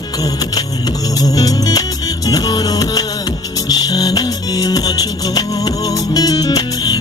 꺾던 거 너로와 샤나니 멋지고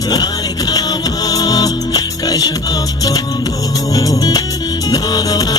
아니 가봐 가이샤 꺾던 거 너로와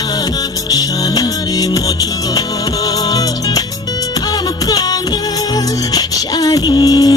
샤나니 멋지고 I'm a corner शादी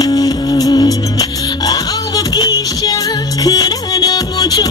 अब किशा कराना मुझको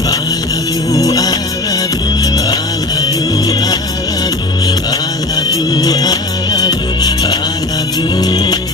I love you, I love you, I love you, I love you, I love you, I love you, I love you.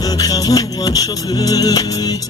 Bakawan shogui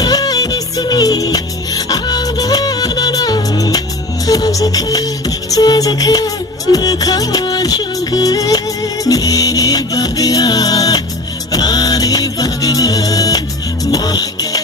Taranisimi Abanono Hamzakan Bakawan shogui Nini bagyan Ani bagyan Mohke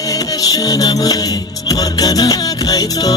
shanamai Horkana kaito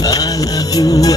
I love you,